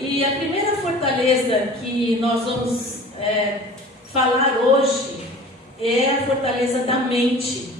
E a primeira fortaleza que nós vamos falar hoje é a fortaleza da mente.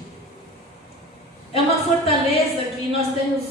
É uma fortaleza que nós temos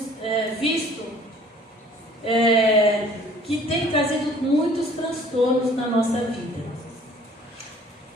visto que tem trazido muitos transtornos na nossa vida.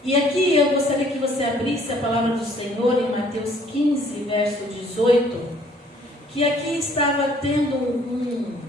E aqui eu gostaria que você abrisse a palavra do Senhor em Mateus 15, verso 18, que aqui estava tendo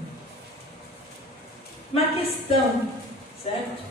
uma questão, certo?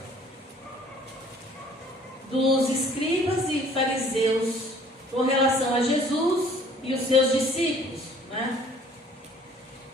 Dos escribas e fariseus com relação a Jesus e os seus discípulos, né?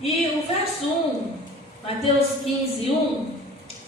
E o verso 1, Mateus 15, 1,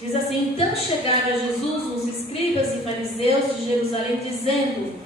diz assim: então chegaram a Jesus uns escribas e fariseus de Jerusalém, dizendo: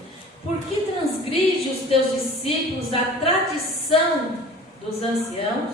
por que transgride os teus discípulos a tradição dos anciãos,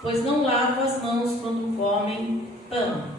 pois não lavam as mãos quando comem pão?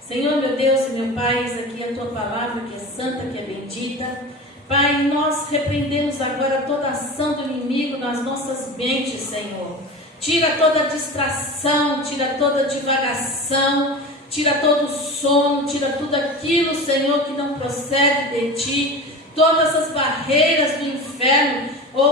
Senhor, meu Deus e meu Pai, eis aqui a tua palavra, que é santa, que é bendita. Pai, nós repreendemos agora toda ação do inimigo nas nossas mentes, Senhor. Tira toda distração, tira toda divagação, tira todo sono, tira tudo aquilo, Senhor, que não procede de Ti. Todas as barreiras do inferno,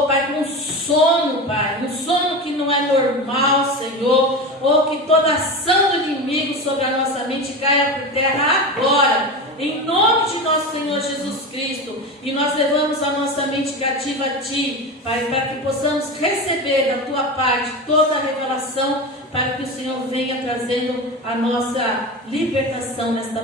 Pai, com sono, Pai, um sono que não é normal, Senhor, que toda ação do inimigo sobre a nossa mente caia por terra agora, em nome de nosso Senhor Jesus Cristo. E nós levamos a nossa mente cativa a Ti, Pai, para que possamos receber da Tua parte toda a revelação, para que o Senhor venha trazendo a nossa libertação nesta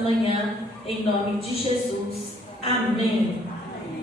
manhã, em nome de Jesus. Amém.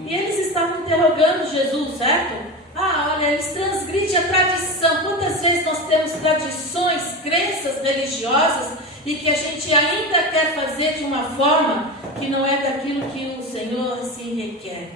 E eles estavam interrogando Jesus, certo? Olha, eles transgridem a tradição. Quantas vezes nós temos tradições, crenças religiosas, e que a gente ainda quer fazer de uma forma que não é daquilo que o Senhor assim requer.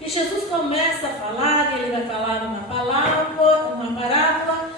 E Jesus começa a falar, e ele vai falar uma parábola,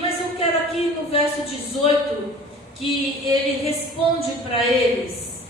mas eu quero aqui no verso 18, que ele responde para eles.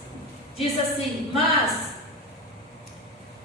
Diz assim: mas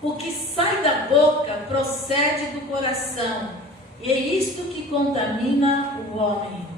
o que sai da boca procede do coração, e é isto que contamina o homem.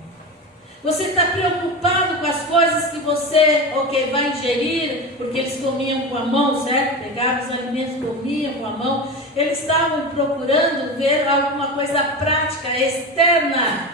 Você está preocupado com as coisas que você vai ingerir, porque eles comiam com a mão, certo? Pegavam os alimentos, comiam com a mão. Eles estavam procurando ver alguma coisa prática, externa,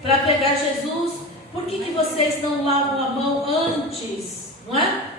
para pegar Jesus. Por que vocês não lavam a mão antes? Não é?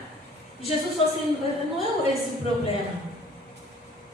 E Jesus falou assim: não é esse o problema.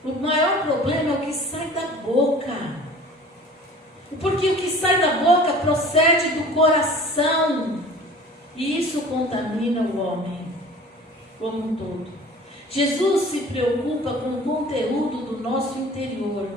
O maior problema é o que sai da boca. Porque o que sai da boca procede do coração. E isso contamina o homem como um todo. Jesus se preocupa com o conteúdo do nosso interior.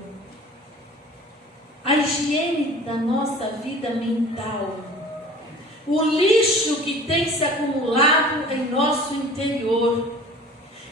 A higiene da nossa vida mental. O lixo que tem se acumulado em nosso interior.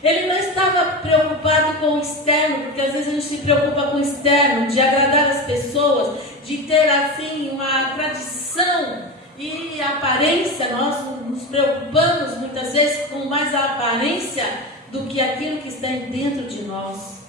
Ele não estava preocupado com o externo, porque às vezes a gente se preocupa com o externo, de agradar as pessoas, de ter assim uma tradição e a aparência. Nós nos preocupamos muitas vezes com mais a aparência do que aquilo que está dentro de nós.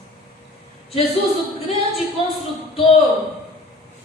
Jesus, o grande construtor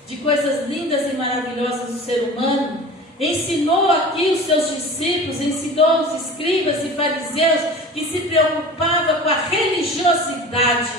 de coisas lindas e maravilhosas do ser humano, ensinou aqui os seus discípulos, ensinou os escribas e fariseus que se preocupavam com a religiosidade.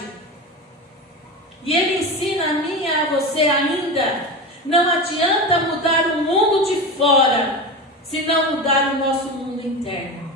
E ele ensina a mim e a você ainda: não adianta mudar o mundo de fora, se não mudar o nosso mundo interno.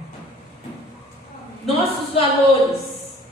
Nossos valores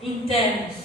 internos.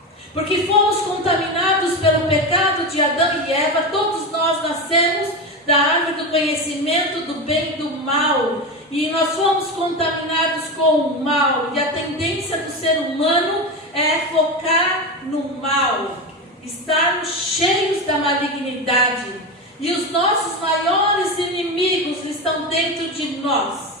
Porque fomos contaminados pelo pecado de Adão e Eva. Todos nós nascemos da árvore do conhecimento do bem e do mal, e nós fomos contaminados com o mal, e a tendência do ser humano é focar no mal, estarmos cheios da malignidade, e os nossos maiores inimigos estão dentro de nós.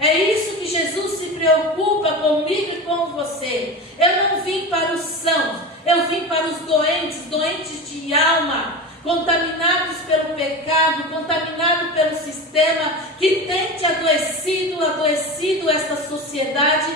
É isso que Jesus se preocupa comigo e com você. Eu não vim para os sãos, eu vim para os doentes, doentes de alma, contaminados pelo pecado, contaminados pelo sistema que tem te adoecido esta sociedade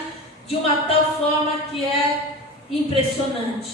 de uma tal forma que é impressionante.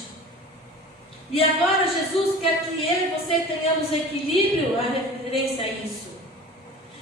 E agora Jesus quer que eu e você tenhamos equilíbrio a referência a isso.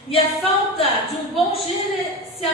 E a falta de um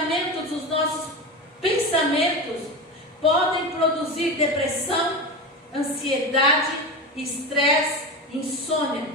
comportamentos, os nossos pensamentos podem produzir depressão, ansiedade, estresse, insônia.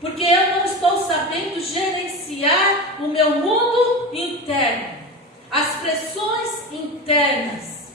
Porque eu não estou sabendo gerenciar o meu mundo interno, as pressões internas.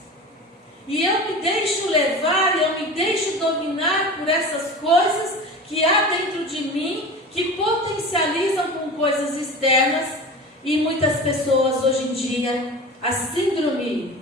E eu me deixo levar, eu me deixo dominar por essas coisas que há dentro de mim, que potencializam com coisas externas. E muitas pessoas hoje em dia, a síndrome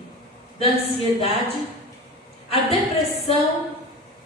da ansiedade, a depressão,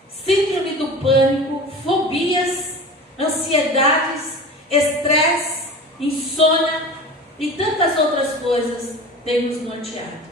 síndrome do pânico, fobias, ansiedades, estresse, insônia e tantas outras coisas têm nos norteado.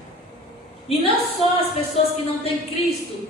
E não só as pessoas que não têm Cristo,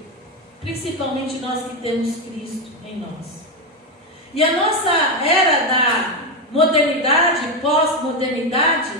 principalmente nós que temos Cristo em nós. E a nossa era da modernidade, pós-modernidade,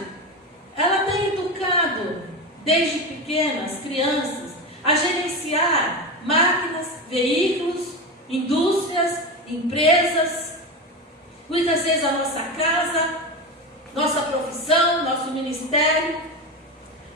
ela tem educado desde pequenas crianças a gerenciar máquinas, veículos, indústrias, empresas, muitas vezes a nossa casa, nossa profissão, nosso ministério,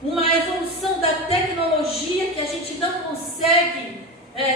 uma evolução da tecnologia que a gente não consegue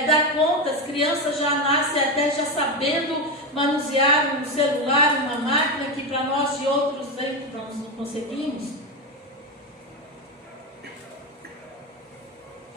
dar conta. As crianças já nascem até já sabendo manusear um celular, uma máquina que para nós de outros nós não conseguimos.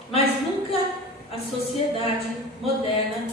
Mas nunca a sociedade moderna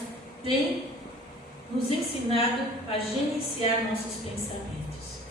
tem nos ensinado a gerenciar nossos pensamentos.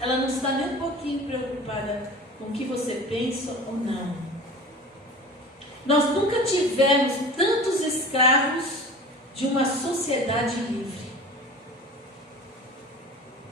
Ela não está nem um pouquinho preocupada com o que você pensa ou não. Nós nunca tivemos tantos escravos de uma sociedade livre.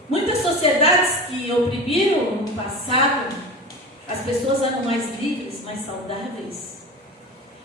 Muitas sociedades que oprimiram no passado, as pessoas eram mais livres, mais saudáveis.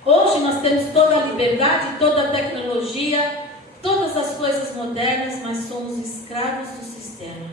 Hoje nós temos toda a liberdade, toda a tecnologia, todas as coisas modernas, mas somos escravos do sistema.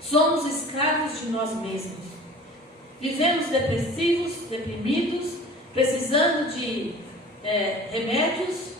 Somos escravos de nós mesmos. Vivemos depressivos, deprimidos, precisando de remédios,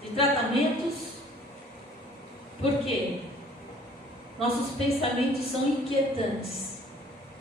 de tratamentos. Por quê? Nossos pensamentos são inquietantes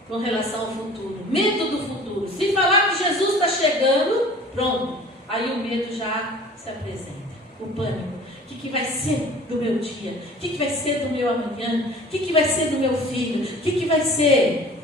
com relação ao futuro. Medo do futuro. Se falar que Jesus está chegando, pronto. Aí o medo já se apresenta. O pânico. O que vai ser do meu dia? O que vai ser do meu amanhã? O que vai ser do meu filho? O que vai ser?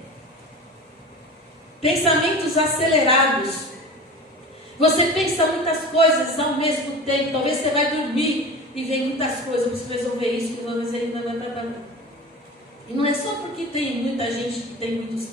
Pensamentos acelerados. Você pensa muitas coisas ao mesmo tempo. Talvez você vai dormir e vem muitas coisas. Eu preciso resolver isso, eu vou fazer. E não é só porque tem muita gente que tem muitos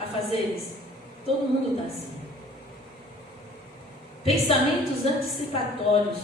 afazeres. Todo mundo está assim. Pensamentos antecipatórios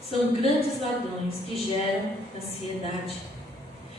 são grandes ladrões que geram ansiedade.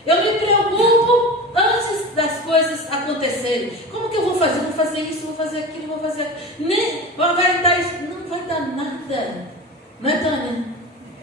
Eu me preocupo antes das coisas acontecerem. Como que eu vou fazer? Vou fazer isso, vou fazer aquilo, vou fazer aquilo. Vai dar isso. Não vai dar nada. Não é, Tânia?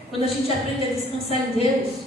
Quando a gente aprende a descansar em Deus,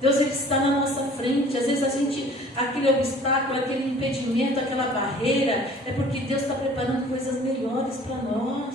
Deus ele está na nossa frente. Às vezes a gente, aquele obstáculo, aquele impedimento, aquela barreira, é porque Deus está preparando coisas melhores para nós.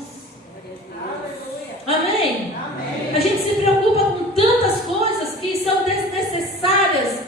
Aleluia. Amém? Amém. A gente se preocupa com tantas coisas que são desnecessárias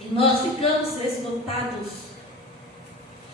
e nós ficamos esgotados.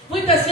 Muitas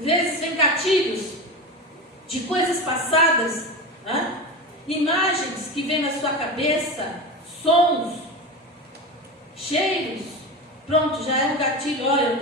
vezes vem gatilhos de coisas passadas, né? Imagens que vêm na sua cabeça, sons, cheiros. Pronto, já é um gatilho. Olha,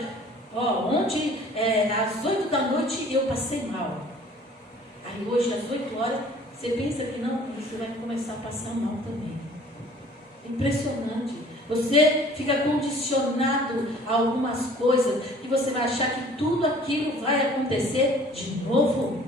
ontem às 8 da noite eu passei mal. Aí hoje às 8 horas você pensa que não, você vai começar a passar mal também. Impressionante. Você fica condicionado a algumas coisas que você vai achar que tudo aquilo vai acontecer de novo.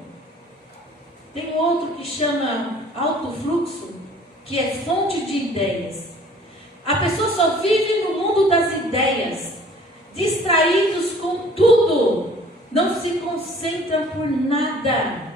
Tem outro que chama alto fluxo, que é fonte de ideias. A pessoa só vive no mundo das ideias, distraídos com tudo, não se concentram por nada,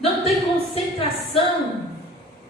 não tem concentração,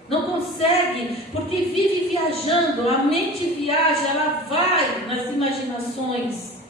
não consegue, porque vive viajando, a mente viaja, ela vai nas imaginações.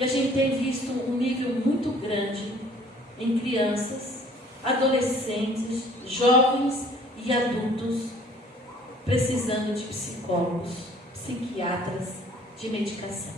E a gente tem visto um nível muito grande em crianças, adolescentes, jovens e adultos precisando de psicólogos, psiquiatras, de medicação.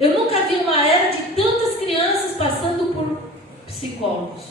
Eu nunca vi uma era de tantas crianças passando por psicólogos.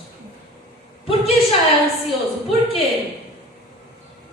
Por que já é ansioso? Por quê?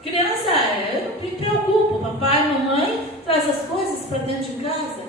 Criança, eu me preocupo. Papai, mamãe traz as coisas para dentro de casa.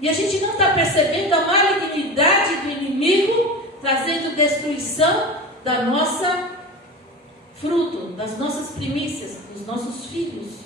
E a gente não está percebendo a malignidade do inimigo trazendo destruição da nossa fruto, das nossas primícias, dos nossos filhos.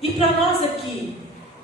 E para nós aqui,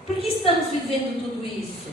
por que estamos vivendo tudo isso?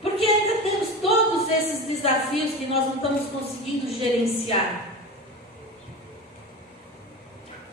Porque ainda temos todos esses desafios que nós não estamos conseguindo gerenciar.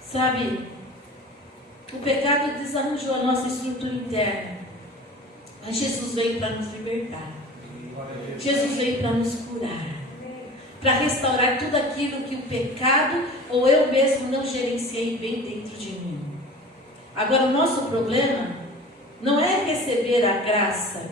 Sabe, o pecado desarranjou a nossa estrutura interna. Mas Jesus veio para nos libertar. Jesus veio para nos curar. Para restaurar tudo aquilo que o pecado ou eu mesmo não gerenciei bem dentro de mim. Agora, o nosso problema não é receber a graça.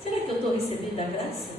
Será que eu estou recebendo a graça?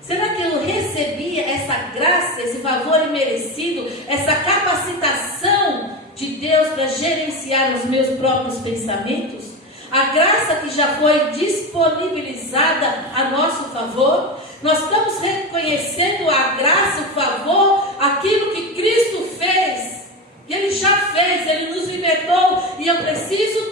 Será que eu recebi essa graça, esse favor imerecido, essa capacitação de Deus para gerenciar os meus próprios pensamentos? A graça que já foi disponibilizada a nosso favor? Nós estamos reconhecendo a graça, o favor, aquilo que Cristo fez. E Ele já fez, Ele nos libertou. E eu preciso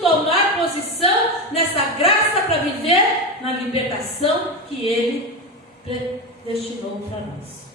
tomar posição nessa graça para viver na libertação que Ele predestinou para nós.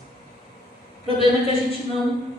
O problema é que a gente não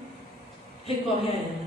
recorre a ela.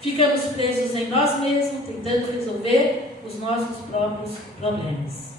Ficamos presos em nós mesmos, tentando resolver os nossos próprios problemas.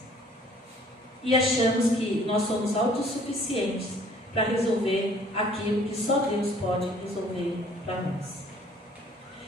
E achamos que nós somos autossuficientes para resolver aquilo que só Deus pode resolver para nós.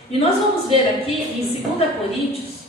E nós vamos ver aqui em 2 Coríntios.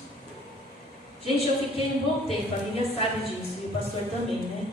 Gente, eu fiquei um bom tempo, a Lívia sabe disso, e o pastor também, né?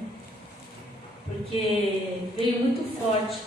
Porque veio muito forte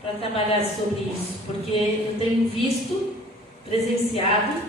para trabalhar sobre isso, porque eu tenho visto, presenciado,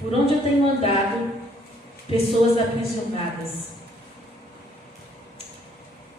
por onde eu tenho andado, pessoas aprisionadas.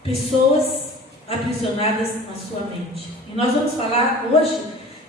Pessoas aprisionadas na sua mente. E nós vamos falar hoje,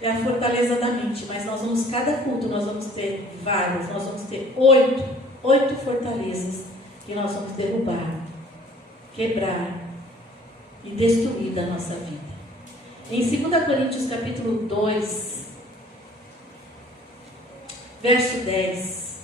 é a fortaleza da mente, mas nós vamos, cada culto, nós vamos ter várias, nós vamos ter 8 fortalezas que nós vamos derrubar, quebrar e destruir da nossa vida. Em 2 Coríntios capítulo 2, verso 10,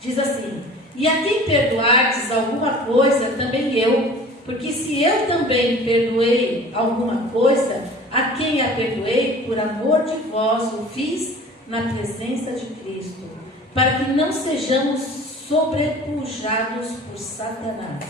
diz assim: e a quem perdoardes alguma coisa, também eu, porque se eu também perdoei alguma coisa, a quem a perdoei, por amor de vós o fiz na presença de Cristo, para que não sejamos sobrepujados por Satanás.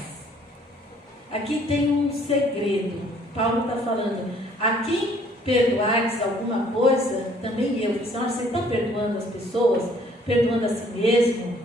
Aqui tem um segredo. Paulo está falando: a quem perdoardes alguma coisa, também eu. Você está perdoando as pessoas, perdoando a si mesmo,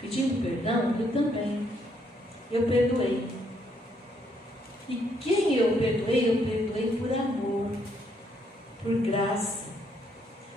pedindo perdão? Eu também. Eu perdoei. E quem eu perdoei por amor, por graça.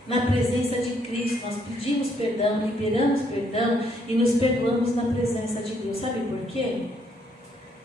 Na presença de Cristo, nós pedimos perdão, liberamos perdão e nos perdoamos na presença de Deus. Sabe por quê?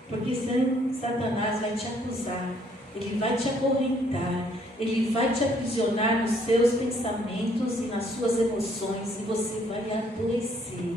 Porque senão Satanás vai te acusar, ele vai te acorrentar, ele vai te aprisionar nos seus pensamentos e nas suas emoções, e você vai adoecer.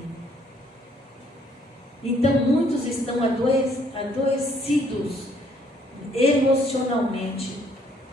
Então muitos estão adoecidos emocionalmente,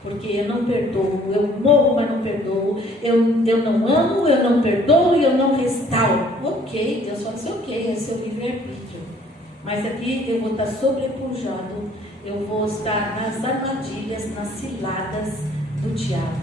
porque eu não perdoo, eu morro, mas não perdoo, eu não amo, eu não perdoo e eu não restauro. Ok, Deus fala assim, ok, é seu livre-arbítrio, mas aqui eu vou estar sobrepujado, eu vou estar nas armadilhas, nas ciladas do diabo,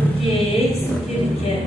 porque é isso que ele quer.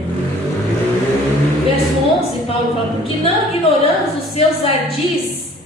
Verso 11, Paulo fala: porque não ignoramos os seus ardis,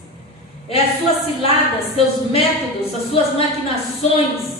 as suas ciladas, seus métodos, as suas maquinações.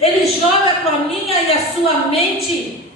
Ele joga com a minha e a sua mente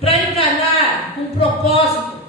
para enganar com um propósito.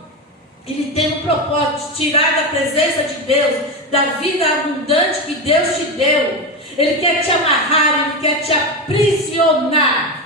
Ele tem um propósito de tirar da presença de Deus, da vida abundante que Deus te deu. Ele quer te amarrar, ele quer te aprisionar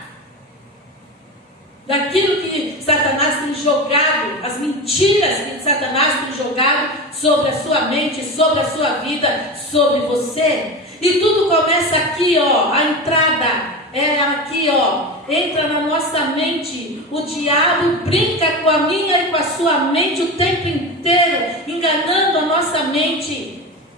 daquilo que Satanás tem jogado, as mentiras que Satanás tem jogado sobre a sua mente, sobre a sua vida, sobre você. E tudo começa aqui, ó, a entrada é aqui, ó, entra na nossa mente. O diabo brinca com a minha e com a sua mente o tempo inteiro, enganando a nossa mente.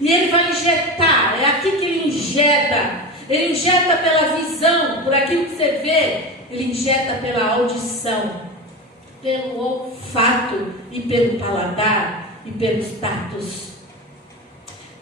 E ele vai injetar, é aqui que ele injeta. Ele injeta pela visão, por aquilo que você vê. Ele injeta pela audição, pelo olfato e pelo paladar e pelos tatos.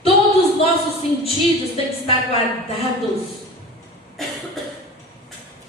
Todos os nossos sentidos têm que estar guardados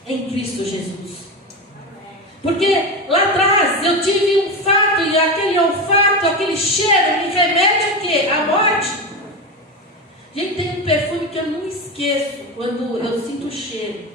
em Cristo Jesus. Porque lá atrás eu tive um fato, e aquele olfato, aquele cheiro me remete a quê? À morte. Gente, tem um perfume que eu não esqueço quando eu sinto o cheiro.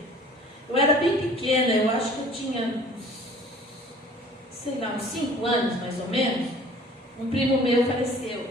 Eu era bem pequena, eu acho que eu tinha, sei lá, uns 5 anos mais ou menos. Um primo meu faleceu.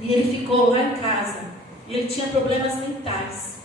E ele ficou lá em casa. E ele tinha problemas mentais.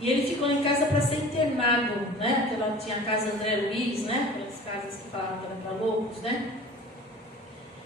E ele ficou em casa para ser internado, né? Porque ela tinha a casa André Luiz, né? Aquelas casas que falavam que era para loucos, né?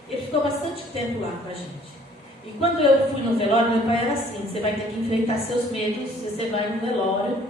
Ele ficou bastante tempo lá com a gente. E quando eu fui no velório, meu pai era assim: você vai ter que enfrentar seus medos, você vai no velório.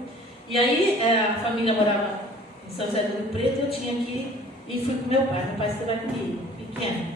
E aí a família morava em São José do Rio Preto, eu tinha que ir e fui com meu pai. Meu pai, você vai comigo, pequeno.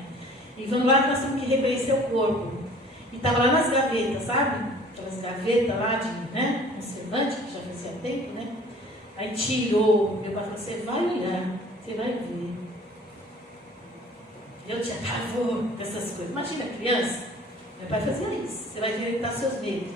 E vamos lá que nós temos que reconhecer o corpo. E estava lá nas gavetas, sabe? Aquelas gavetas lá de, né, conservante, que já fazia tempo, né? Aí tirou, meu pai falou: você vai olhar, você vai ver. Eu tinha pavor dessas coisas. Imagina a criança. Meu pai fazia isso. Você vai enfrentar seus medos.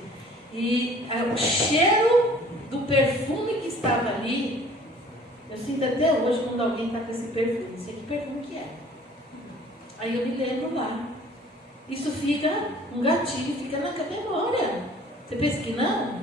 E o cheiro do perfume que estava ali, eu sinto até hoje quando alguém está com esse perfume. Não sei que perfume que é. Aí eu me lembro lá. Isso fica um gatilho, fica na memória. Você pensa que não?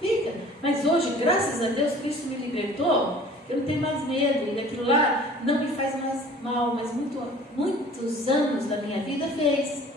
Fica. Mas hoje, graças a Deus, Cristo me libertou. Eu não tenho mais medo. E aquilo lá não me faz mais mal. Mas muitos anos da minha vida fez.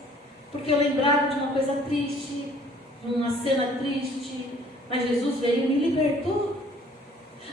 Porque eu lembrava de uma coisa triste, de uma cena triste. Mas Jesus veio e me libertou.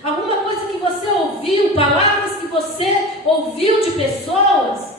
Alguma coisa que você ouviu, palavras que você ouviu de pessoas,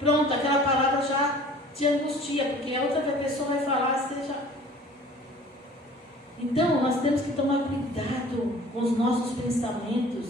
pronto, aquela palavra já te angustia, porque a outra pessoa vai falar, você já... Então, nós temos que tomar cuidado com os nossos pensamentos,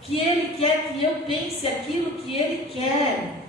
que Ele quer que eu pense aquilo que Ele quer.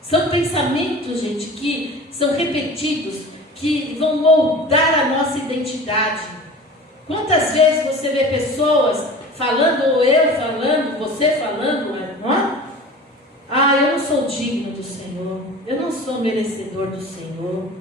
São pensamentos, gente, que são repetidos, que vão moldar a nossa identidade. Quantas vezes você vê pessoas falando, ou eu falando, você falando, não é? Ah, eu não sou digno do Senhor, eu não sou merecedor do Senhor.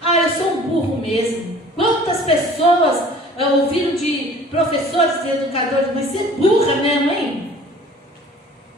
Ah, eu sou um burro mesmo. Quantas pessoas ouviram de professores e educadores, mas você é burra mesmo, hein?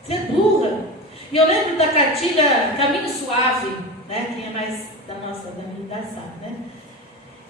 Você é burra. E eu lembro da cartilha Caminho Suave, né? Quem é mais da minha idade sabe, né?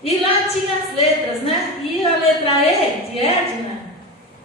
E lá tinha as letras, né? E a letra E, de Edna,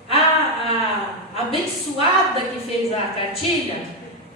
a abençoada que fez a cartilha,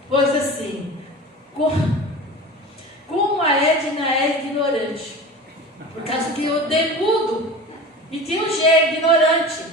pôs assim: como a Edna é ignorante. Por causa que eu dei mudo. E tinha um G, ignorante.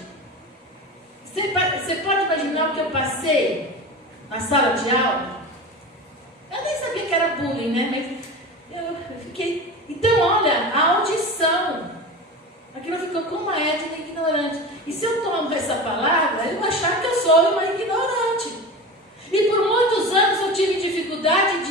Você pode imaginar o que eu passei na sala de aula? Eu nem sabia que era bullying, né? Mas eu fiquei... Então, olha, a audição. Aquilo ficou como a Edna ignorante. E se eu tomo essa palavra, eu vou achar que eu sou uma ignorante. E por muitos anos eu tive dificuldade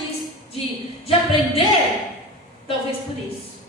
de aprender, talvez por isso.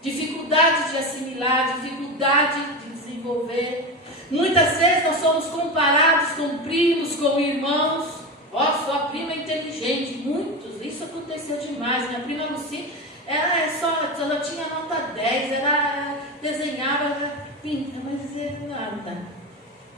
Dificuldade de assimilar, dificuldade de desenvolver. Muitas vezes nós somos comparados com primos, com irmãos. Ó, sua prima é inteligente. Muitos, isso aconteceu demais. Minha prima Lucy, ela só tinha nota 10, ela desenhava, ela pinta, mas é nada,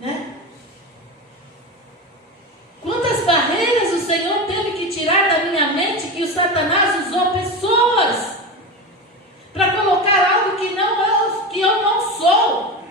né? Quantas barreiras o Senhor teve que tirar da minha mente, que o Satanás usou pessoas para colocar algo que eu não sou.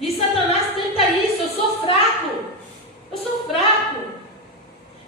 E Satanás tenta isso. Eu sou fraco, eu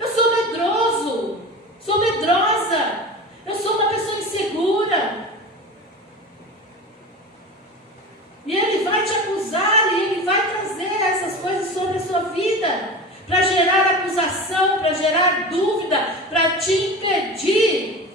sou medroso, sou medrosa, eu sou uma pessoa insegura. E ele vai te acusar, e ele vai trazer essas te impedir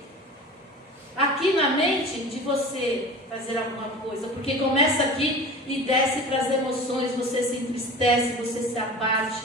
aqui na mente de você fazer alguma coisa, porque começa aqui e desce para as emoções, você se entristece, você se abate,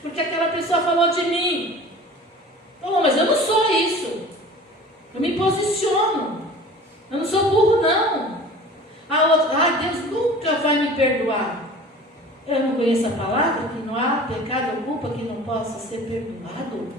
porque aquela pessoa falou de mim, falou, mas eu não sou isso, eu me posiciono, eu não sou burro não. A outra, Deus nunca vai me perdoar. Eu não conheço a palavra, que não há pecado ou culpa que não possa ser perdoado.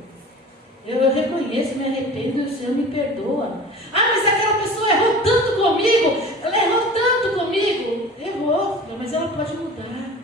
Eu reconheço, me arrependo e o Senhor me perdoa. Mas aquela pessoa errou tanto comigo, ela errou tanto comigo. Errou, mas ela pode mudar.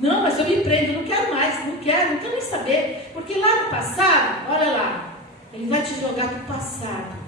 Não, mas eu me prendo, não quero mais, não quero nem saber. Porque lá no passado, olha lá, ele vai te jogar para o passado.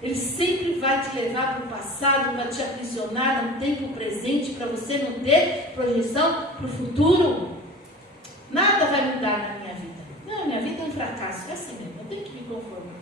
Ele sempre vai te levar para o passado, para te aprisionar no tempo presente, para você não ter projeção para o futuro. Nada vai mudar na minha vida. Não, minha vida é um fracasso, é assim mesmo, eu tenho que me conformar.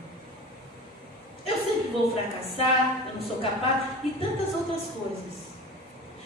Eu sempre vou fracassar, eu não sou capaz, e tantas outras coisas.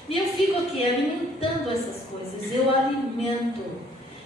E eu fico aqui alimentando essas coisas, eu alimento.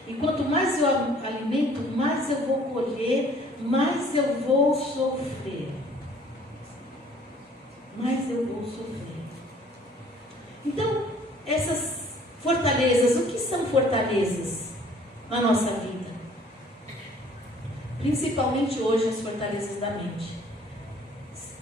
E quanto mais eu alimento, mais eu vou colher, mais eu vou sofrer. Mais eu vou sofrer. Então, essas fortalezas, o que são fortalezas na nossa vida? Principalmente hoje as fortalezas da mente.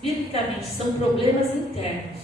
Biblicamente, são problemas internos,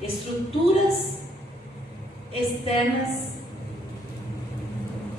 estruturas externas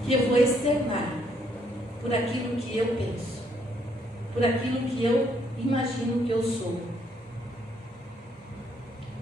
que eu vou externar por aquilo que eu penso, por aquilo que eu imagino que eu sou.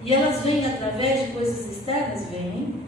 E elas vêm através de coisas externas, vêm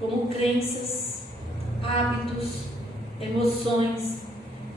como crenças, hábitos, emoções,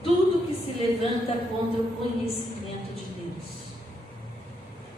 tudo que se levanta contra o conhecimento de Deus.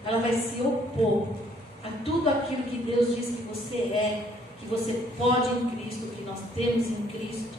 Ela vai se opor a tudo aquilo que Deus diz que você é, que você pode em Cristo, que nós temos em Cristo.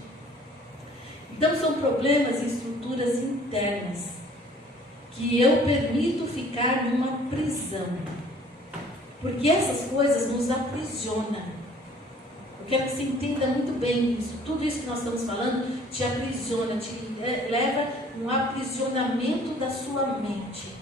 Então são problemas e estruturas internas que eu permito ficar numa prisão. Porque essas coisas nos aprisionam. Eu quero que você entenda muito bem isso. Tudo isso que nós estamos falando te aprisiona, te leva um aprisionamento da sua mente.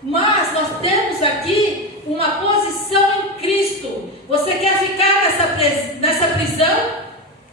Mas nós temos aqui uma posição em Cristo. Você quer ficar nessa prisão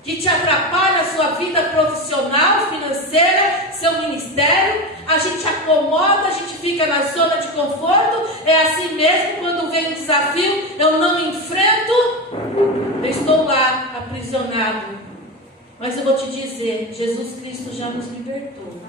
que te atrapalha a sua vida profissional, financeira, seu ministério? A gente acomoda, a gente fica na zona de conforto. É assim mesmo, quando vem um desafio, eu não enfrento, eu estou lá aprisionado. Mas eu vou te dizer, Jesus Cristo já nos libertou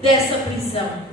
dessa prisão.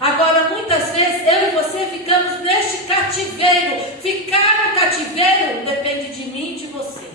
Agora, muitas vezes, eu e você ficamos neste cativeiro. Ficar no cativeiro depende de mim e de você.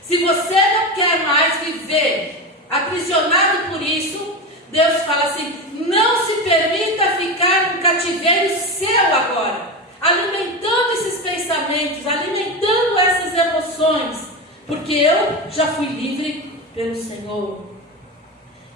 Se você não quer mais viver aprisionado por isso, Deus fala assim, não se permita ficar no cativeiro seu agora, alimentando esses pensamentos, alimentando essas emoções, porque eu já fui livre pelo Senhor.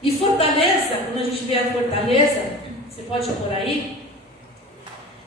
E fortaleza, quando a gente vê a fortaleza, você pode pôr aí,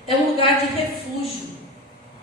é um lugar de refúgio.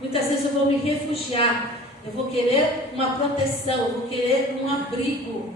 Muitas vezes eu vou me refugiar, eu vou querer uma proteção, eu vou querer um abrigo.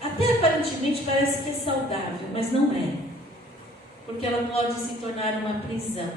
Até aparentemente parece que é saudável, mas não é. Porque ela pode se tornar uma prisão.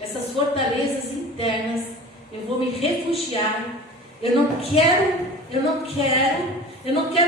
Essas fortalezas internas, eu vou me refugiar. Eu não quero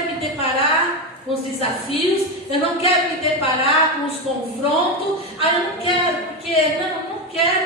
me deparar com os desafios, eu não quero me deparar com os confrontos. Eu não quero,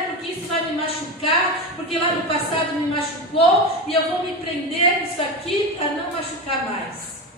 porque isso vai me machucar, porque lá no passado me machucou, e eu vou me prender nisso aqui para não machucar mais.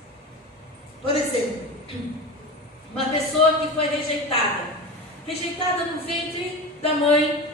Por exemplo, uma pessoa que foi rejeitada no ventre da mãe,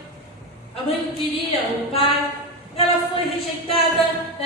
a mãe não queria, o pai, ela foi rejeitada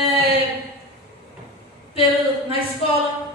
na escola,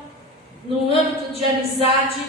no âmbito de amizade,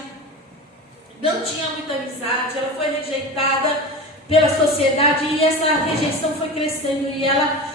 não tinha muita amizade, ela foi rejeitada pela sociedade, e essa rejeição foi crescendo,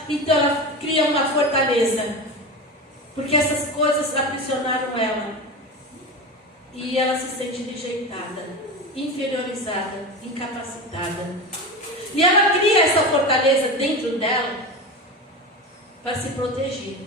então ela cria uma fortaleza, porque essas coisas aprisionaram ela, e ela se sente rejeitada, inferiorizada, incapacitada, e ela cria essa fortaleza dentro dela para se proteger.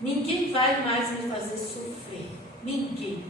ninguém vai mais me fazer sofrer. Ninguém.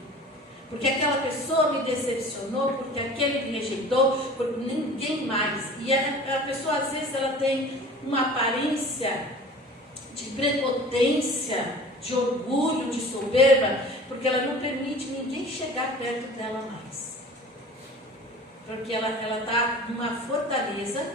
Porque aquela pessoa me decepcionou, porque aquele me rejeitou, porque ninguém mais. E a pessoa, às vezes, ela tem uma aparência de prepotência, de orgulho, de soberba, porque ela não permite ninguém chegar perto dela mais. Porque ela está numa fortaleza,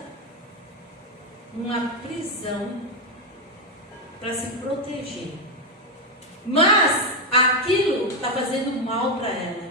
numa prisão, para se proteger. Mas aquilo está fazendo mal para ela,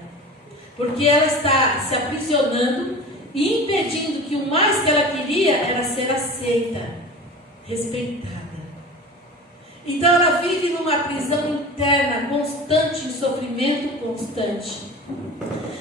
porque ela está se aprisionando e impedindo que o mais que ela queria era ser aceita, respeitada. Então ela vive numa prisão interna constante, de sofrimento constante.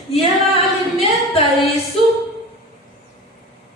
E ela alimenta isso,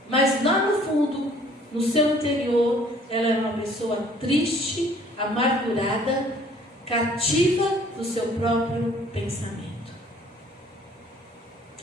mas lá no fundo, no seu interior, ela é uma pessoa triste, amargurada, cativa do seu próprio pensamento.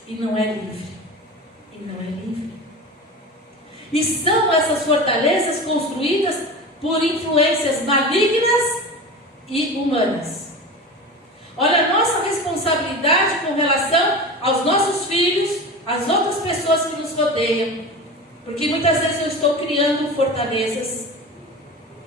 E não é livre. E não é livre. E são essas fortalezas construídas por influências malignas e humanas. Olha a nossa responsabilidade com relação aos nossos filhos, às outras pessoas que nos rodeiam. Porque muitas vezes eu estou criando fortalezas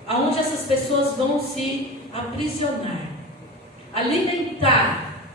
aonde essas pessoas vão se aprisionar, alimentar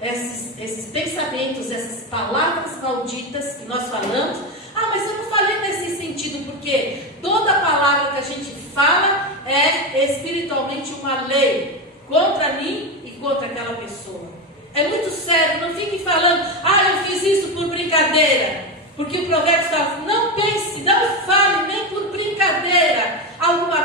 esses pensamentos, essas palavras malditas que nós falamos. Ah, mas eu não falei nesse sentido, porque toda palavra que a gente fala é espiritualmente uma lei contra mim e contra aquela pessoa. É muito sério, não fique falando, eu fiz isso por brincadeira. Porque o provérbio fala, não pense, não fale nem por brincadeira alguma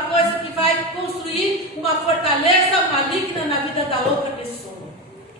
coisa que vai construir uma fortaleza maligna na vida da outra pessoa.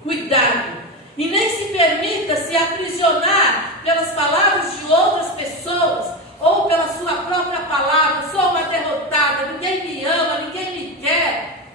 Cuidado. E nem se permita se aprisionar pelas palavras de outras pessoas ou pela sua própria palavra. Sou uma derrotada, ninguém me ama, ninguém me quer.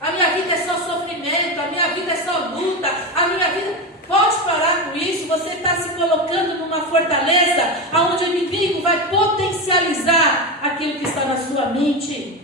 A minha vida é só sofrimento, a minha vida é só luta, a minha vida... Pode parar com isso. Você está se colocando numa fortaleza onde o inimigo vai potencializar aquilo que está na sua mente.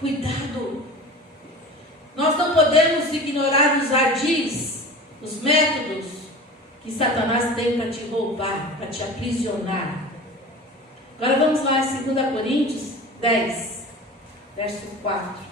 Cuidado. Nós não podemos ignorar os ardis, os métodos que Satanás tem para te roubar, para te aprisionar. Agora vamos lá em 2 Coríntios 10, verso 4.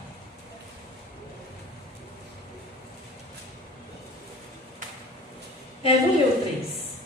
Vou ler o 3.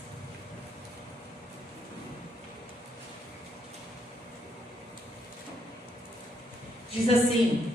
Diz assim: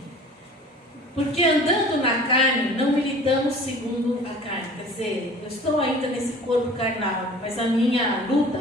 porque andando na carne, não militamos segundo a carne. Quer dizer, eu estou ainda nesse corpo carnal, mas a minha luta,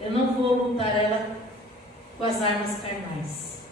eu não vou lutar ela com as armas carnais.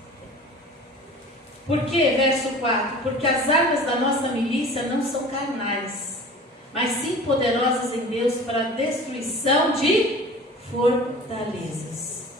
Por quê? Verso 4. Porque as armas da nossa milícia não são carnais, mas sim poderosas em Deus para a destruição de fortalezas.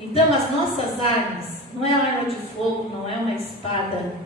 Então as nossas armas, não é a arma de fogo, não é uma espada,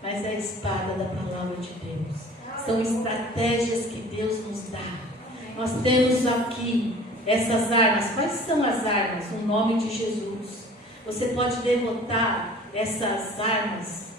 mas é a espada da palavra de Deus. São estratégias que Deus nos dá. Nós temos aqui essas armas. Quais são as armas? O nome de Jesus. Você pode derrotar essas armas,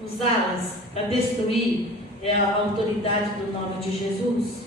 usá-las para destruir. É a autoridade do nome de Jesus.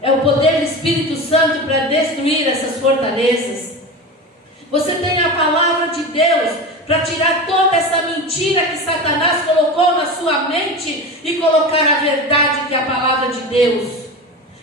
É o poder do Espírito Santo para destruir essas fortalezas. Você tem a palavra de Deus para tirar toda essa mentira que Satanás colocou na sua mente e colocar a verdade que é a palavra de Deus.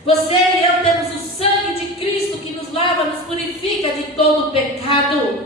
Você e eu temos o sangue de Cristo que nos lava, nos purifica de todo o pecado.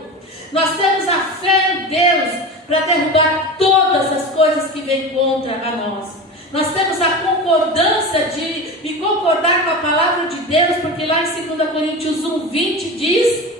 Nós temos a fé em Deus para derrubar todas as coisas que vêm contra a nós. Nós temos a concordância de concordar com a palavra de Deus, porque lá em 2 Coríntios 1:20 diz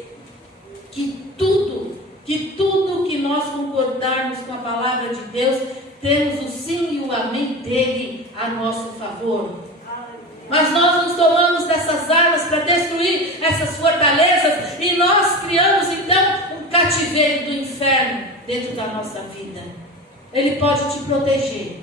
que tudo que nós concordarmos com a palavra de Deus, temos o sim e o amém dele a nosso favor. Mas nós nos tomamos dessas armas para destruir essas fortalezas e nós criamos então um cativeiro do inferno dentro da nossa vida. Ele pode te proteger.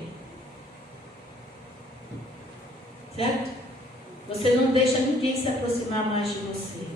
Certo? Você não deixa ninguém se aproximar mais de você.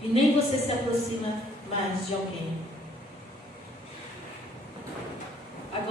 E nem você se aproxima mais de alguém.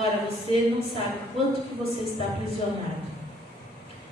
Agora você não sabe quanto que você está aprisionado.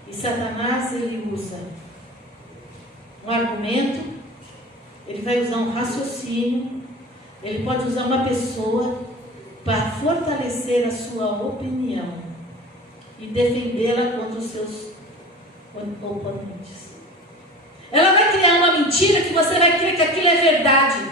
E Satanás, ele usa um argumento, ele vai usar um raciocínio, ele pode usar uma pessoa para fortalecer a sua opinião e defendê-la contra os seus oponentes. Ela vai criar uma mentira que você vai crer que aquilo é verdade.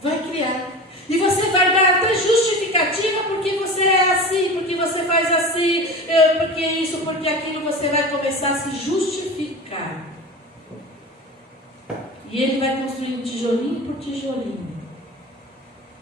Vai criar. E você vai dar até justificativa porque você é assim, porque você faz assim, porque isso, porque aquilo, você vai começar a se justificar. E ele vai construir tijolinho por tijolinho.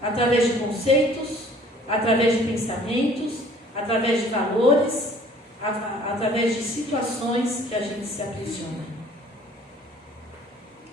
Através de conceitos, através de pensamentos, através de valores, através de situações que a gente se aprisiona.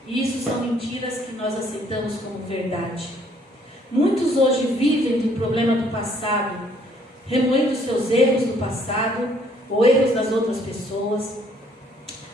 E isso são mentiras que nós aceitamos como verdade. Muitos hoje vivem do problema do passado, remoendo seus erros do passado, ou erros das outras pessoas,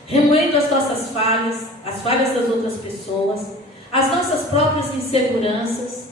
remoendo as nossas falhas, as falhas das outras pessoas, as nossas próprias inseguranças,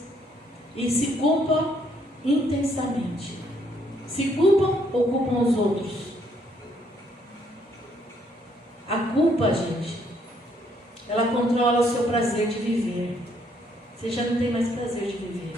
e se culpam intensamente. Se culpam ou culpam os outros? A culpa, gente, ela controla o seu prazer de viver. Você já não tem mais prazer de viver.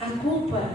A culpa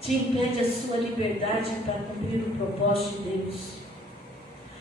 te impede a sua liberdade para cumprir o propósito de Deus.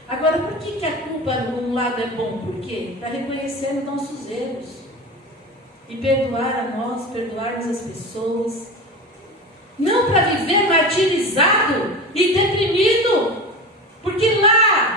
Agora, por que a culpa, de um lado, é bom? Por quê? Para reconhecer os nossos erros e perdoar a nós, perdoarmos as pessoas. Não para viver martirizado e deprimido, porque lá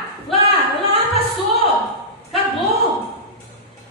passou, acabou.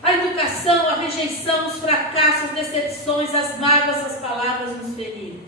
A educação, a rejeição, os fracassos, as decepções, as mágoas, as palavras nos feriram.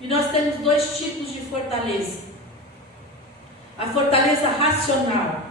E nós temos dois tipos de fortaleza. A fortaleza racional,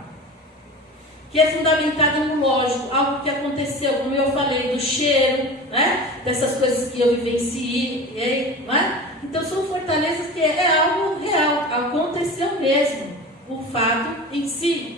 que é fundamentada no lógico, algo que aconteceu, como eu falei, do cheiro, né? Dessas coisas que eu vivenciei, né? Então são fortalezas que é algo real, aconteceu mesmo, o fato em si.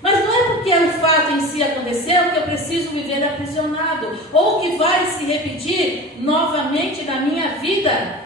Mas não é porque o fato em si aconteceu que eu preciso viver aprisionado, ou que vai se repetir novamente na minha vida.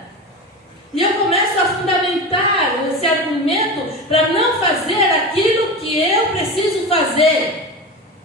E eu começo a fundamentar esse argumento para não fazer aquilo que eu preciso fazer.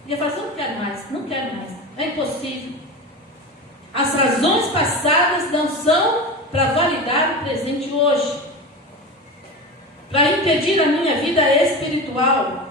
E eu falo assim, não quero mais, é impossível. As razões passadas não são para validar o presente hoje, para impedir a minha vida espiritual.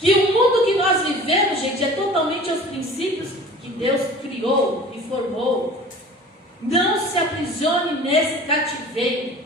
Que o mundo que nós vivemos, gente, é totalmente aos princípios que Deus criou e formou. Não se aprisione nesse cativeiro.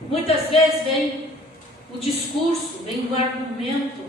Muitas vezes vem o discurso, vem o argumento,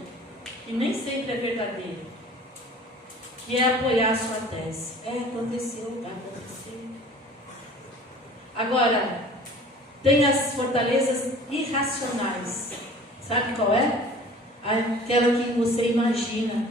que nem sempre é verdadeiro, que é apoiar a sua tese. Aconteceu, vai acontecer. Agora, tem as fortalezas irracionais. Sabe qual é? Aquela que você imagina.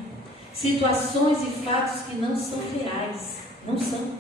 Situações e fatos que não são reais. Não são.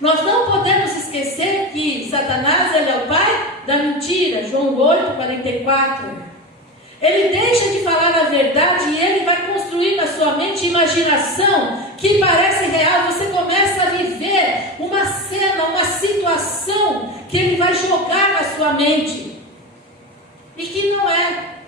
Nós não podemos esquecer que Satanás, ele é o pai da mentira. João 8:44. Ele deixa de falar a verdade e ele vai construir na sua mente imaginação que parece real. Você começa a viver uma cena, uma situação que ele vai jogar na sua mente e que não é.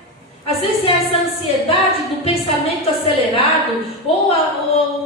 Às vezes é essa ansiedade do pensamento acelerado ou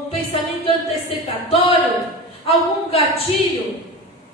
o pensamento antecipatório, algum gatilho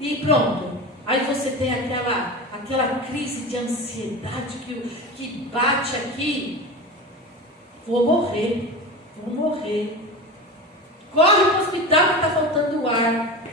e pronto. Aí você tem aquela crise de ansiedade que bate aqui. Vou morrer. Corre para o hospital que está faltando ar.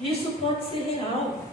Isso pode ser real.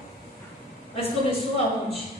Mas começou aonde?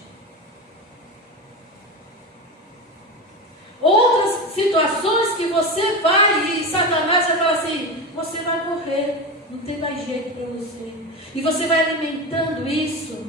Outras situações que você vai e Satanás vai falar assim, você vai morrer, não tem mais jeito para você. E você vai alimentando isso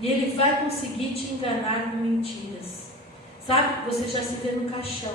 e ele vai conseguir te enganar com mentiras. Sabe? Você já se vê no caixão.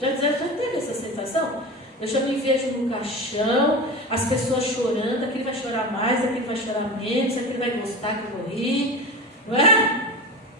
Já teve essa sensação? Eu já me vejo no caixão, as pessoas chorando, aquele vai chorar mais, aquele vai chorar menos, aquele vai gostar que eu vou rir. Não é?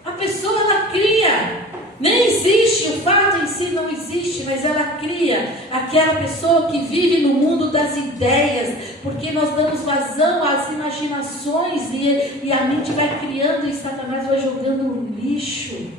A pessoa, ela cria. Nem existe o de fato em si não existe, mas ela cria aquela pessoa que vive no mundo das ideias, porque nós damos vazão às imaginações e a mente vai criando e Satanás vai jogando no lixo.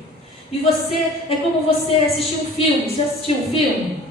E você, é como você assistir um filme. Você assistiu um filme?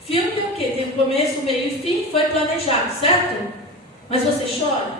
Filme tem o quê? Tem começo, meio e fim, foi planejado, certo? Mas você chora?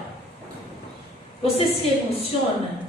Você se emociona?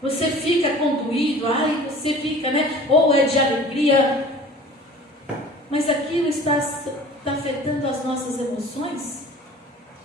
Você fica conduído? Ai, você fica, né? Ou é de alegria? Mas aquilo está afetando as nossas emoções?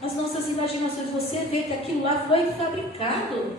As nossas imaginações. Você vê que aquilo lá foi fabricado.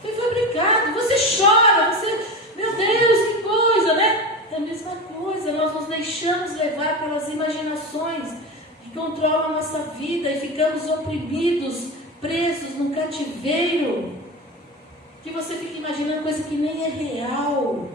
Foi fabricado. Você chora, você... Meu Deus, que coisa, né? É a mesma coisa. Nós nos deixamos levar pelas imaginações que controlam a nossa vida e ficamos oprimidos, presos num cativeiro. Que você fica imaginando coisa que nem é real.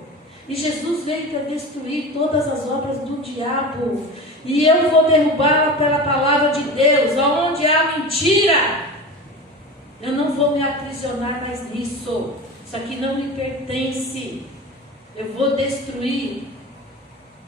E Jesus veio para destruir todas as obras do diabo. E eu vou derrubá-la pela palavra de Deus. Aonde há mentira, eu não vou me aprisionar mais nisso. Isso aqui não me pertence. Eu vou destruir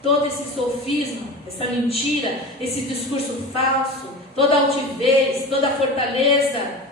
todo esse sofisma, essa mentira, esse discurso falso, toda altivez, toda fortaleza.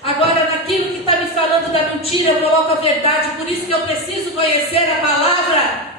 Agora, naquilo que está me falando da mentira, eu coloco a verdade. Por isso que eu preciso conhecer a palavra.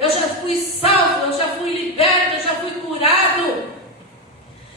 Eu já fui salvo, eu já fui liberto, eu já fui curado.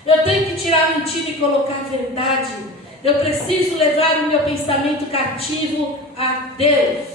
Eu tenho que tirar a mentira e colocar a verdade. Eu preciso levar o meu pensamento cativo a Deus.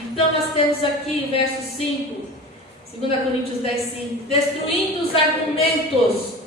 Então nós temos aqui, verso 5, 2 Coríntios 10, 5. Destruindo os argumentos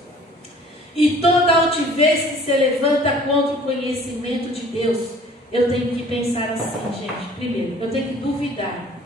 e toda altivez que se levanta contra o conhecimento de Deus. Eu tenho que pensar assim, gente. Primeiro, eu tenho que duvidar.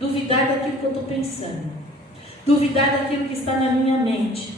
Duvidar daquilo que eu estou pensando. Duvidar daquilo que está na minha mente.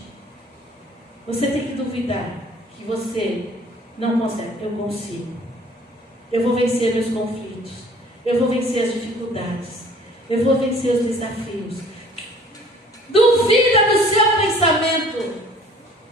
Você tem que duvidar que você não consegue. Eu consigo. Eu vou vencer meus conflitos. Eu vou vencer as dificuldades. Eu vou vencer os desafios. Duvida do seu pensamento.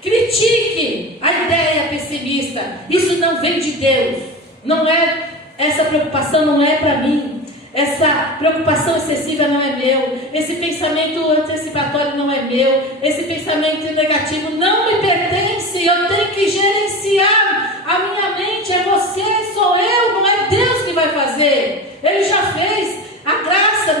Critique a ideia pessimista. Isso não vem de Deus. Não é, essa preocupação não é para mim. Essa preocupação excessiva não é meu. Esse pensamento antecipatório não é meu. Esse pensamento negativo não me pertence. Eu tenho que gerenciar a minha mente. É você, sou eu. Não é Deus que vai fazer. Ele já fez. A graça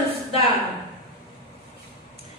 nos dá.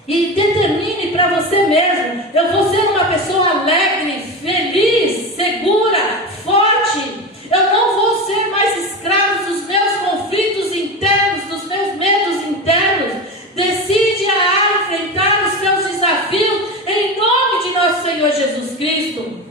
E determine para você mesmo. Eu vou ser uma pessoa alegre, feliz, segura, forte. Eu não vou ser mais escravo dos meus conflitos internos, dos meus medos internos. Decide a enfrentar os seus desafios em nome de nosso Senhor Jesus Cristo.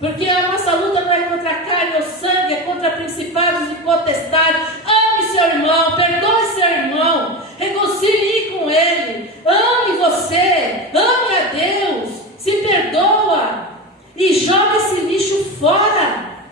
Porque a nossa luta não é contra a carne ou sangue, é contra principados e potestades. Ame seu irmão, perdoe seu irmão, reconcilie com ele, ame você, ame a Deus, se perdoa e joga esse lixo fora.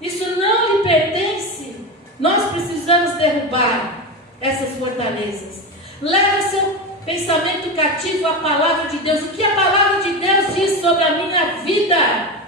Isso não lhe pertence. Nós precisamos derrubar essas fortalezas. Leve seu pensamento cativo à palavra de Deus. O que a palavra de Deus diz sobre a minha vida?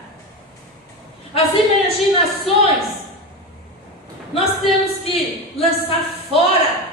As imaginações nós temos que lançar fora.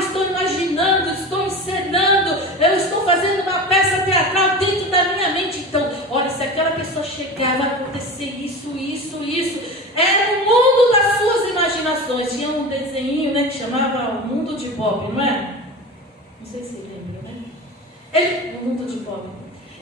Estou imaginando, estou encenando, eu estou fazendo uma peça teatral dentro da minha mente. Então, olha, se aquela pessoa chegar, vai acontecer isso. Era o mundo das suas imaginações. Tinha um desenho, né, que chamava O Mundo de Bob, não é? Não sei se lembra, né? O Mundo de Bob.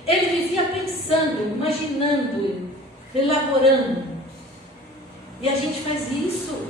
Ele vivia pensando, imaginando, elaborando. E a gente faz isso.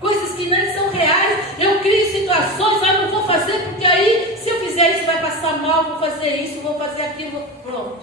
Coisas que nem são reais. Eu crio situações, não vou fazer, porque aí, se eu fizer isso, vai passar mal, vou fazer isso, vou fazer aquilo. Pronto.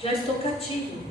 Já estou cativo.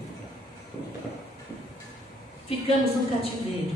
Ficamos no cativeiro.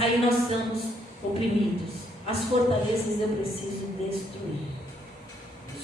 Aí nós somos oprimidos. As fortalezas eu preciso destruir.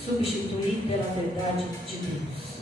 Substituir pela verdade de Deus.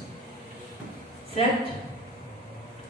Certo?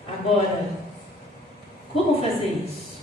Agora, como fazer isso?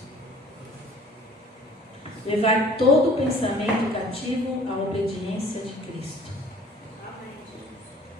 Levar todo o pensamento cativo à obediência de Cristo.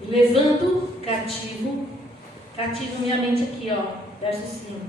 Levando cativo minha mente aqui, verso 5.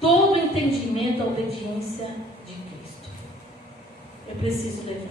Todo entendimento à obediência de Cristo. eu preciso levar.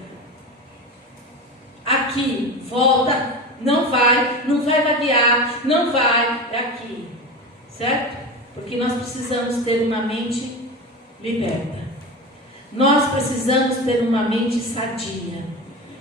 Aqui, volta, não vai vaguear, não vai, é aqui, certo? Porque nós precisamos ter uma mente liberta. Nós precisamos ter uma mente sadia.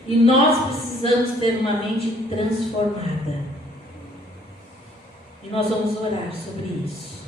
E nós precisamos ter uma mente transformada. E nós vamos orar sobre isso.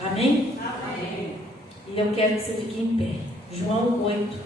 Amém? Amém. E eu quero que você fique em pé. João 8.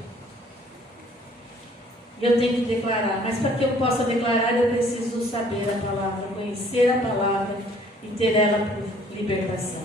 Eu tenho que declarar. Mas para que eu possa declarar, eu preciso saber a palavra, conhecer a palavra e ter ela por libertação.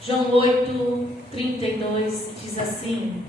João 8, 32 diz assim: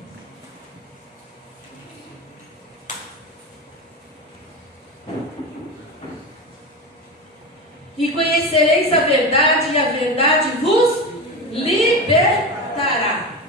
e conhecereis a verdade, e a verdade vos libertará.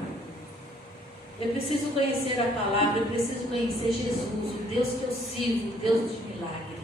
Eu preciso conhecer a palavra, eu preciso conhecer Jesus, o Deus que eu sirvo, o Deus de milagre.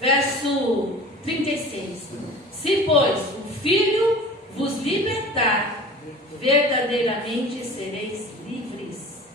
Verso 36. Se, pois, o Filho vos libertar, verdadeiramente sereis livres.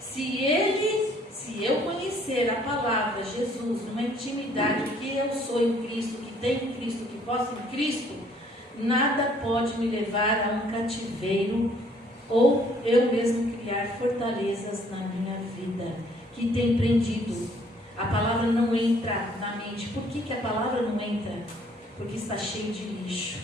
Se eu conhecer a palavra, Jesus, numa intimidade, o que eu sou em Cristo, que tenho em Cristo, que posso em Cristo, nada pode me levar a um cativeiro ou eu mesmo criar fortalezas na minha vida que tem prendido. A palavra não entra na mente. Por que a palavra não entra? Porque está cheio de lixo.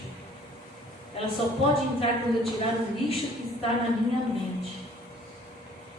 Ela só pode entrar quando eu tirar o lixo que está na minha mente.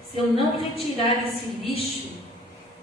Se eu não retirar esse lixo,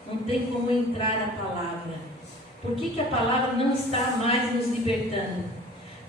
não tem como entrar a palavra. Por que a palavra não está mais nos libertando?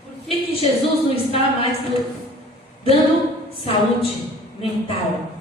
Por que Jesus não está mais nos dando saúde mental?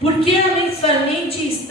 Porque a nossa mente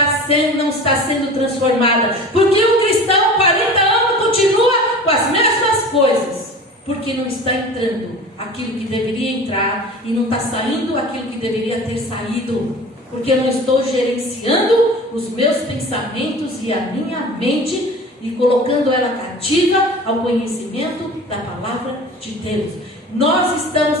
não está sendo transformada? Porque o cristão, 40 anos, continua com as mesmas coisas. Porque não está entrando aquilo que deveria entrar e não está saindo aquilo que deveria ter saído. Porque eu não estou gerenciando os meus pensamentos e a minha mente e colocando ela cativa ao conhecimento da palavra de Deus. Nós estamos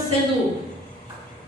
sendo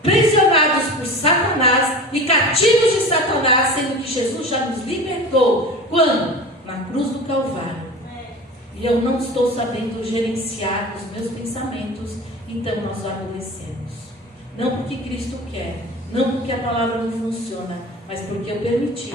prisionados por Satanás e cativos de Satanás, sendo que Jesus já nos libertou. Quando? Na cruz do Calvário. E eu não estou sabendo gerenciar os meus pensamentos, então nós adoecemos. Não porque Cristo quer, não porque a palavra não funciona, mas porque eu permiti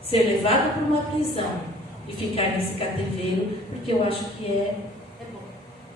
ser levado para uma prisão e ficar nesse cativeiro, porque eu acho que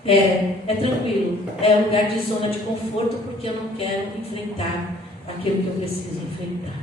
é tranquilo, é lugar de zona de conforto, porque eu não quero enfrentar aquilo que eu preciso enfrentar.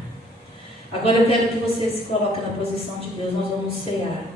Agora eu quero que você se coloque na posição de Deus. Nós vamos cear.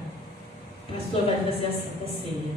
O pastor vai fazer a Santa Ceia.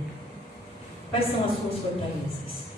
Quais são as suas fortalezas?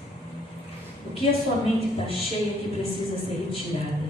O que a sua mente está cheia que precisa ser retirada?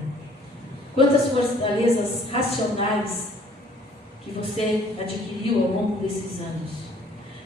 Quantas fortalezas racionais que você adquiriu ao longo desses anos?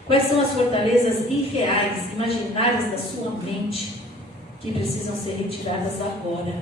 Quais são as fortalezas irreais, imaginárias da sua mente que precisam ser retiradas agora?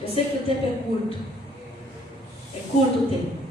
Eu sei que o tempo é curto. É curto o tempo.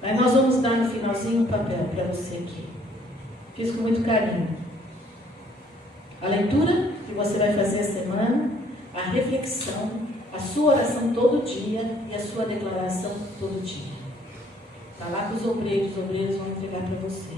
Mas nós vamos dar no finalzinho um papel para você aqui. Fiz com muito carinho. A leitura que você vai fazer a semana, a reflexão, a sua oração todo dia e a sua declaração todo dia. Está lá com os obreiros vão entregar para você.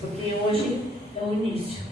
Porque hoje é o início.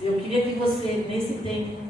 Eu queria que você, nesse tempo,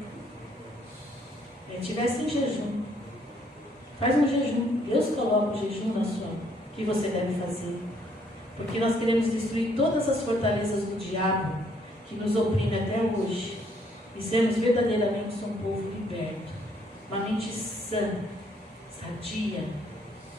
estivesse em jejum. Faz um jejum. Deus coloca o jejum na sua, que você deve fazer. Porque nós queremos destruir todas as fortalezas do diabo que nos oprime até hoje. E sermos verdadeiramente um povo liberto. Uma mente sã, sadia,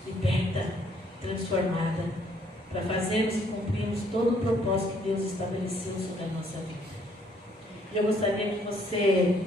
liberta, transformada, para fazermos e cumprirmos todo o propósito que Deus estabeleceu sobre a nossa vida. E eu gostaria que você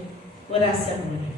orasse agora.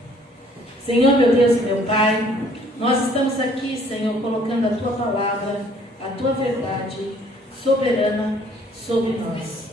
Senhor, meu Deus e meu Pai, nós estamos aqui, Senhor, colocando a Tua palavra, a Tua verdade soberana sobre nós.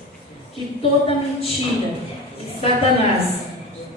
Que toda mentira de Satanás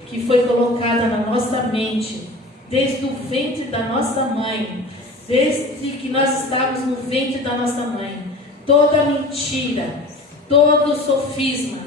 que foi colocada na nossa mente, desde o ventre da nossa mãe, desde que nós estávamos no ventre da nossa mãe, toda mentira, todo sofisma,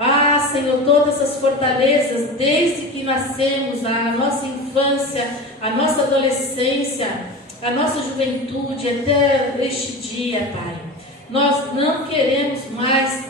Ah, Senhor, todas as fortalezas, desde que nascemos, a nossa infância, a nossa adolescência, a nossa juventude, até este dia, Pai. Nós não queremos mais,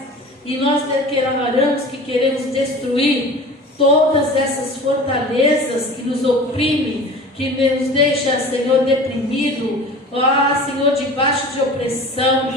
e nós declaramos que queremos destruir todas essas fortalezas que nos oprimem, que nos deixa, Senhor, deprimido, Senhor, debaixo de opressão,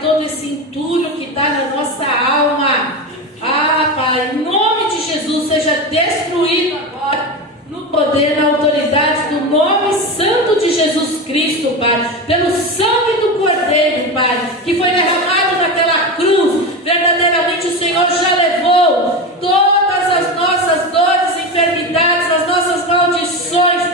todo esse entulho que está na nossa alma. Pai, em nome de Jesus, seja destruído agora, no poder, na autoridade do nome santo de Jesus Cristo, Pai, pelo sangue do Cordeiro, Pai, que foi derramado naquela cruz. Verdadeiramente o Senhor já levou todas as nossas dores, enfermidades, as nossas maldições,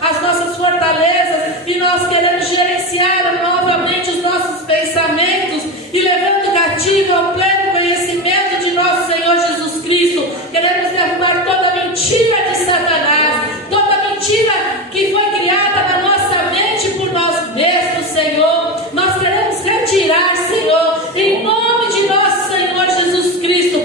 as nossas fortalezas, e nós queremos gerenciar novamente os nossos pensamentos e levando cativo ao pleno conhecimento de nosso Senhor Jesus Cristo. Queremos derrubar toda mentira de Satanás, toda mentira que foi criada na nossa mente por nós mesmos, Senhor. Nós queremos retirar, Senhor, em nome de nosso Senhor Jesus Cristo,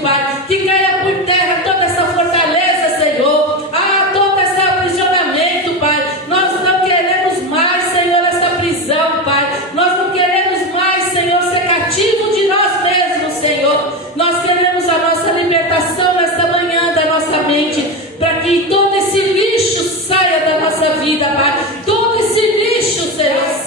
Pai, que caia por terra toda essa fortaleza, Senhor. Todo esse aprisionamento, Pai. Nós não queremos mais, Senhor, essa prisão, Pai. Nós não queremos mais, Senhor, ser cativo de nós mesmos, Senhor. Nós queremos a nossa libertação nesta manhã da nossa mente, para que todo esse lixo saia da nossa vida, Pai. Todo esse lixo, Senhor,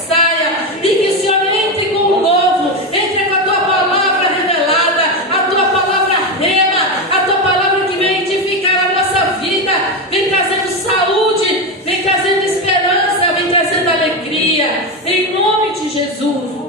saia, e que o Senhor entre com o novo, entre com a Tua palavra revelada, a Tua palavra rema, a Tua palavra que vem edificar a nossa vida, vem trazendo saúde, vem trazendo esperança, vem trazendo alegria, em nome de Jesus.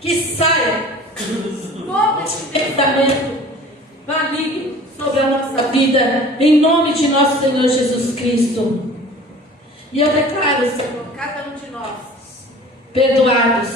Que saia todo esse pensamento maligno sobre a nossa vida, em nome de nosso Senhor Jesus Cristo. E eu declaro, Senhor, cada um de nós perdoados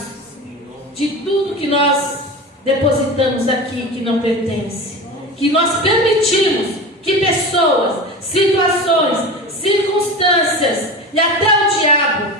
de tudo que nós depositamos aqui que não pertence, que nós permitimos que pessoas, situações, circunstâncias e até o diabo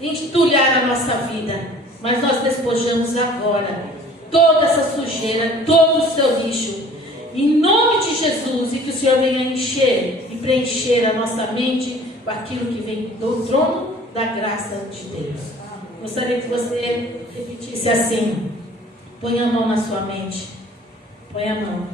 entulhar a nossa vida. Mas nós despojamos agora toda essa sujeira, todo o seu lixo, em nome de Jesus, e que o Senhor venha encher e preencher a nossa mente com aquilo que vem do trono da graça de Deus. Gostaria que você repetisse assim: põe a mão na sua mente, põe a mão.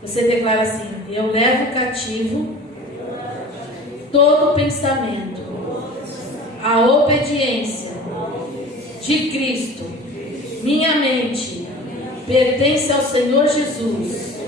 Você declara assim: eu levo cativo todo pensamento à obediência de Cristo. Minha mente pertence ao Senhor Jesus,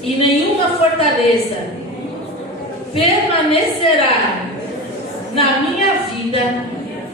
e nenhuma fortaleza permanecerá na minha vida,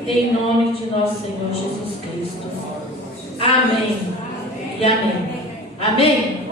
em nome de nosso Senhor Jesus Cristo. Amém e amém. Amém?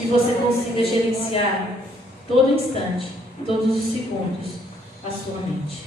Que você consiga gerenciar todo instante, todos os segundos, a sua mente.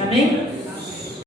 Amém?